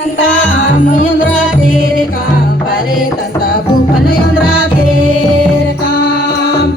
तंता मयुंद्रा तेरे काम परे तंता भूपन युंद्रा तेरे काम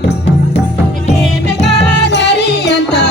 मेका जरियंता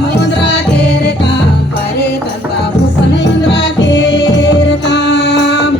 मयुंद्रा तेरे काम परे तंता भूपन युंद्रा तेरे काम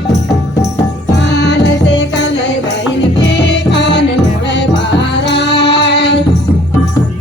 काल से कलय बहिन के कान नोड़े बाराय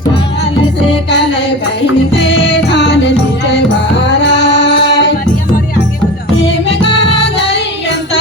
काल से कलय बहिन के कान नोड़े बाराय मेका जरियंता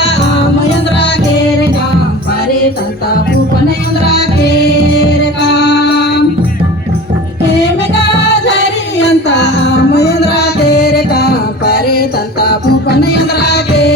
मयुंद्रा तेरे काम परे तंता भूपन युंद्रा तेरे काम मेका जरियंता मयुंद्रा तेरे काम परे तंता भूपन युंद्रा तेरे